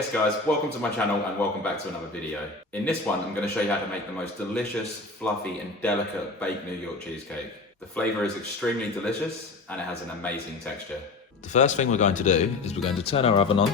Yes guys, welcome to my channel and welcome back to another video. In this one, I'm going to show you how to make the most delicious, fluffy and delicate baked New York cheesecake. The flavour is extremely delicious and it has an amazing texture. The first thing we're going to do is we're going to turn our oven on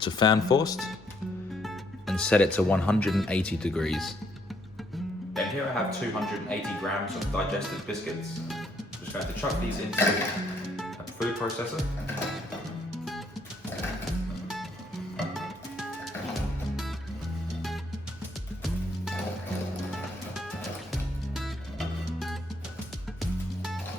to fan forced and set it to 180 degrees. Then here I have 280 grams of Digestive Biscuits. I'm just going to chuck these into a food processor.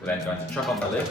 We're then going to chuck on the lid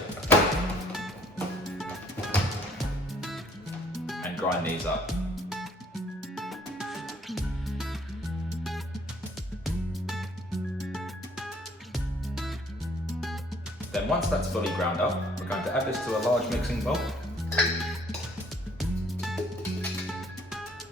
and grind these up. Then once that's fully ground up, we're going to add this to a large mixing bowl,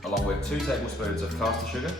along with 2 tablespoons of caster sugar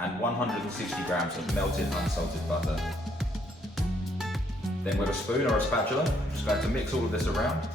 and 160 grams of melted unsalted butter. Then with a spoon or a spatula, I'm just going to mix all of this around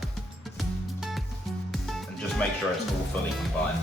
and just make sure it's all fully combined.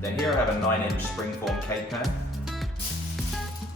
Then here I have a 9-inch springform cake pan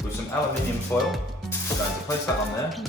with some aluminium foil. We're going to place that on there and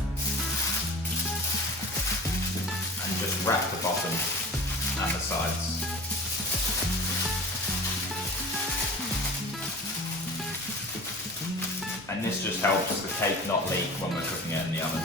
just wrap the bottom and the sides. And this just helps the cake not leak when we're cooking it in the oven.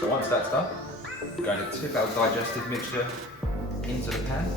So once that's done, we're going to tip our digestive mixture into the pan.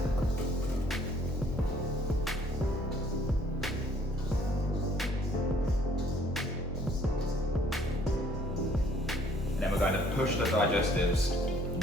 And then we're going to push the digestives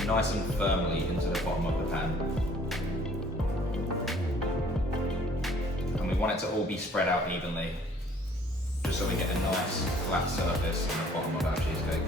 nice and firmly into the bottom of the pan. We want it to all be spread out evenly, just so we get a nice flat surface on the bottom of our cheesecake.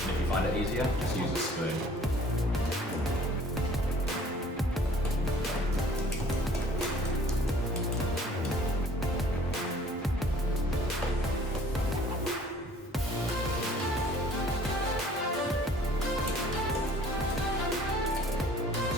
And if you find it easier, just use a spoon.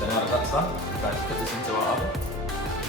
So now that that's done, we're going to put this into our oven.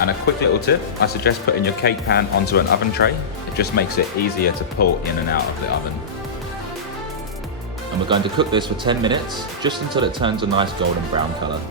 And a quick little tip, I suggest putting your cake pan onto an oven tray. It just makes it easier to pull in and out of the oven. And we're going to cook this for 10 minutes, just until it turns a nice golden brown colour.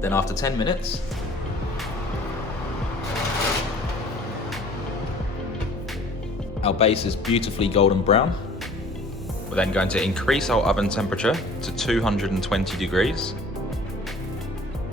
Then after 10 minutes, our base is beautifully golden brown. We're then going to increase our oven temperature to 220 degrees.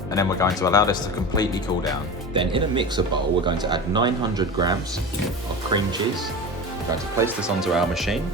And then we're going to allow this to completely cool down. Then in a mixer bowl, we're going to add 900 grams of cream cheese. We're going to place this onto our machine.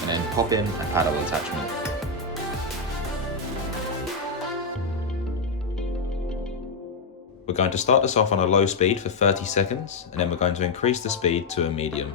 And then pop in a paddle attachment. We're going to start this off on a low speed for 30 seconds, and then we're going to increase the speed to a medium.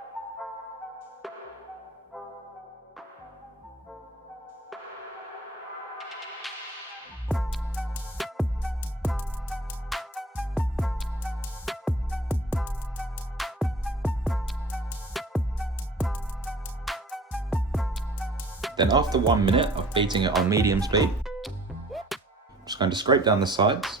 Then after 1 minute of beating it on medium speed, I'm just going to scrape down the sides,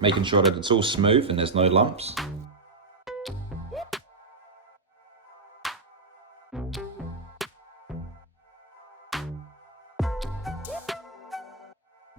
making sure that it's all smooth and there's no lumps.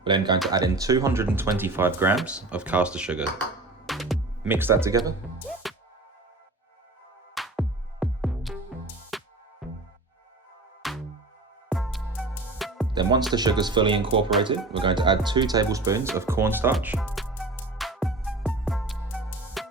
We're then going to add in 225 grams of caster sugar. Mix that together. Then once the sugar's fully incorporated, we're going to add 2 tablespoons of cornstarch.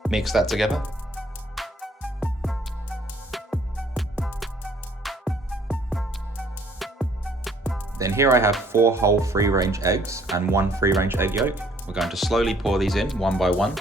Mix that together. Then here I have 4 whole free-range eggs and 1 free-range egg yolk. We're going to slowly pour these in one by one.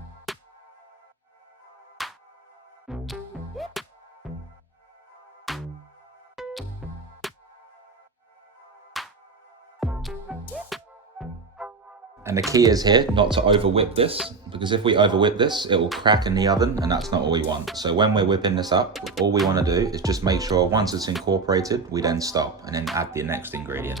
And the key is here not to over whip this, because if we over whip this, it will crack in the oven and that's not what we want. So when we're whipping this up, all we want to do is just make sure once it's incorporated, we then stop and then add the next ingredient.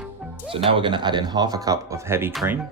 So now we're going to add in half a cup of heavy cream,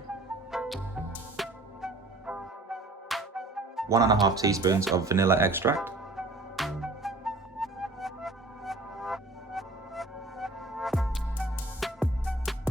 1.5 teaspoons of vanilla extract,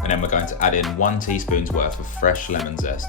and then we're going to add in 1 teaspoon's worth of fresh lemon zest.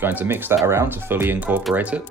Going to mix that around to fully incorporate it.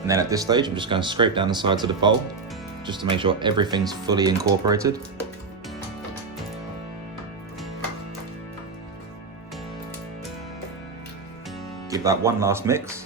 And then at this stage, I'm just going to scrape down the sides of the bowl just to make sure everything's fully incorporated. Give that one last mix.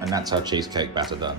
And that's our cheesecake batter done.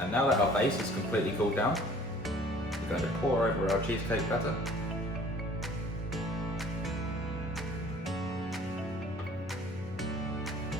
And now that our base is completely cooled down, we're going to pour over our cheesecake batter.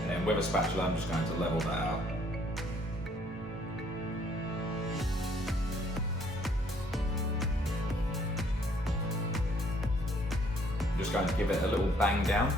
And then with a spatula, I'm just going to level that out. I'm just going to give it a little bang down.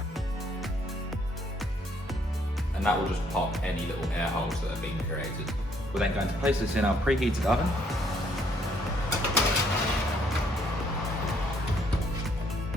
And that will just pop any little air holes that have been created. We're then going to place this in our preheated oven.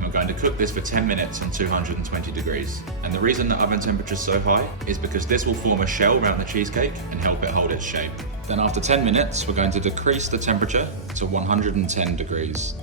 We're going to cook this for 10 minutes on 220 degrees. And the reason the oven temperature is so high is because this will form a shell around the cheesecake and help it hold its shape. Then after 10 minutes, we're going to decrease the temperature to 110 degrees.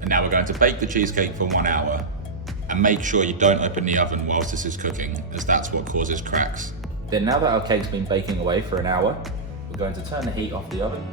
And now we're going to bake the cheesecake for 1 hour. And make sure you don't open the oven whilst this is cooking, as that's what causes cracks. Then now that our cake's been baking away for 1 hour, we're going to turn the heat off the oven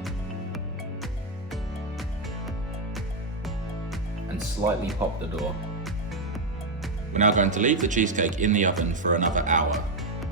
and slightly pop the door. We're now going to leave the cheesecake in the oven for another hour,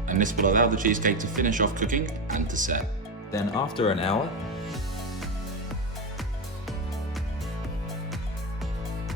and this will allow the cheesecake to finish off cooking and to set. Then after 1 hour,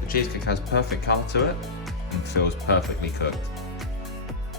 the cheesecake has perfect colour to it and feels perfectly cooked.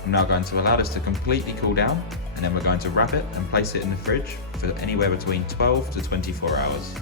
I'm now going to allow this to completely cool down, and then we're going to wrap it and place it in the fridge for anywhere between 12 to 24 hours.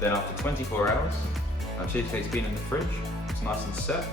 Then after 24 hours, our cheesecake's been in the fridge, it's nice and set.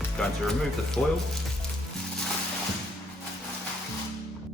I'm going to remove the foil,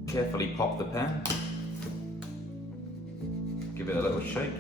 carefully pop the pan, give it a little shake.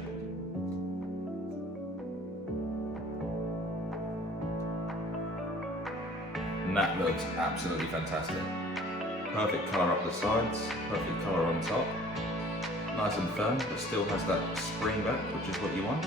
And that looks absolutely fantastic. Perfect colour up the sides, perfect colour on top. Nice and firm, but still has that spring back, which is what you want.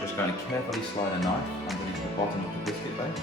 Just going to carefully slide a knife underneath the bottom of the biscuit base.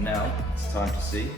Now it's time to see.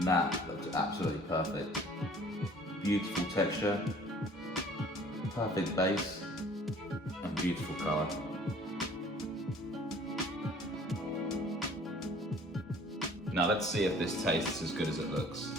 That looks absolutely perfect. Beautiful texture, perfect base, and beautiful colour. Now let's see if this tastes as good as it looks.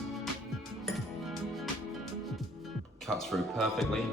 Cuts through perfectly.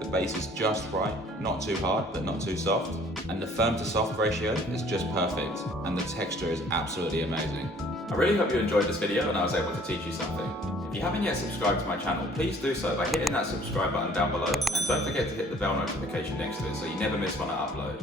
The base is just right, not too hard, but not too soft. And the firm to soft ratio is just perfect. And the texture is absolutely amazing. I really hope you enjoyed this video and I was able to teach you something. If you haven't yet subscribed to my channel, please do so by hitting that subscribe button down below, and don't forget to hit the bell notification next to it so you never miss when I upload.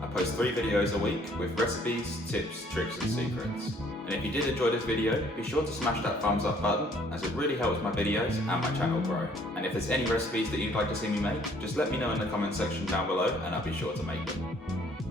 I post 3 videos a week with recipes, tips, tricks and secrets. And if you did enjoy this video, be sure to smash that thumbs up button, as it really helps my videos and my channel grow. And if there's any recipes that you'd like to see me make, just let me know in the comment section down below and I'll be sure to make them.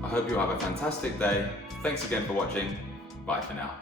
I hope you have a fantastic day. Thanks again for watching. Bye for now.